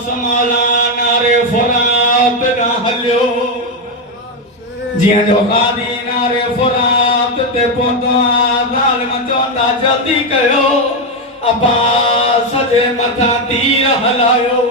अब्बास मौला नारे फुरात न हलियो जियां जो गादी नारे फुरात ते पहुतो ज़ालिम चवंदा जल्दी कयो अब्बास जे मथां तीर हलायो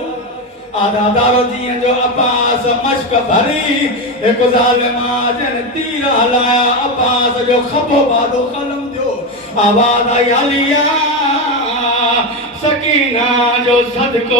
आदादारो जियां जो अब्बास मश्क भरी एक ज़ालिमा जन तीर हलाया अब्बास जो खबो बादो कलम जो आवाज आई अलिया सकीना जो सदको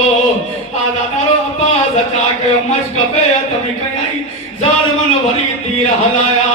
आदादारो अब्बास अचा के मश्क पे तमी कयाई ज़ालिमन भरी तीर हलाया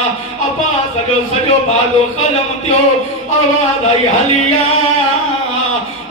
अब्बास जो सजो बादो कलम थियो आवाज आई अलिया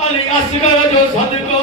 अली असगर जो सदको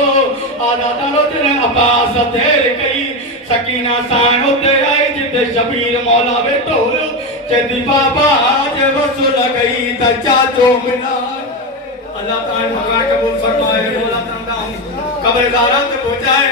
आदादारो जन अब्बास देर कई सकीना साण उते आई जिते शबीर मौला वेठो हुयो चेती बाबा जे वसूल गई त चाचो मिला अल्लाह ताला मकान कबूल फरमाए मौला ताला कब्रदारां ते पहुंचाए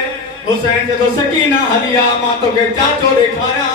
हुसैन जे तो सकीना हलिया मां तो के चाचो दिखाया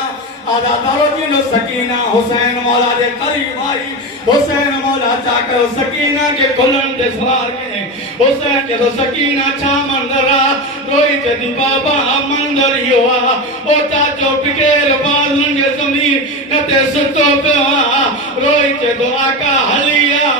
आदादारो जी नो सकीना हुसैन मौला जे करीब आई हुसैन मौला चाकर सकीना के कुलन दे सवार के हुसैन के तो सकीना छा मंदरा रोई चेती बाबा मंदर यो आ ओ चाचो बिकेर बालन के जमीन नते सुतो पिया रोई चे तो आका हलिया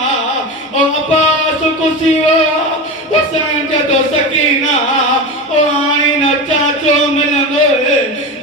ओ अब्बास कुसियो हुसैन के तो सकीना ओ आई न चाचो मिलंदो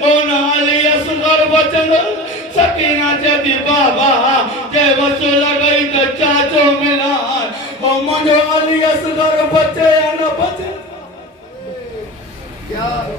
ओ न अली असगर बचन सकीना चेती बाबा जे वसूल गई त चाचो मिला ओ मुंहिंजो अली असगर बचे या न बचे क्या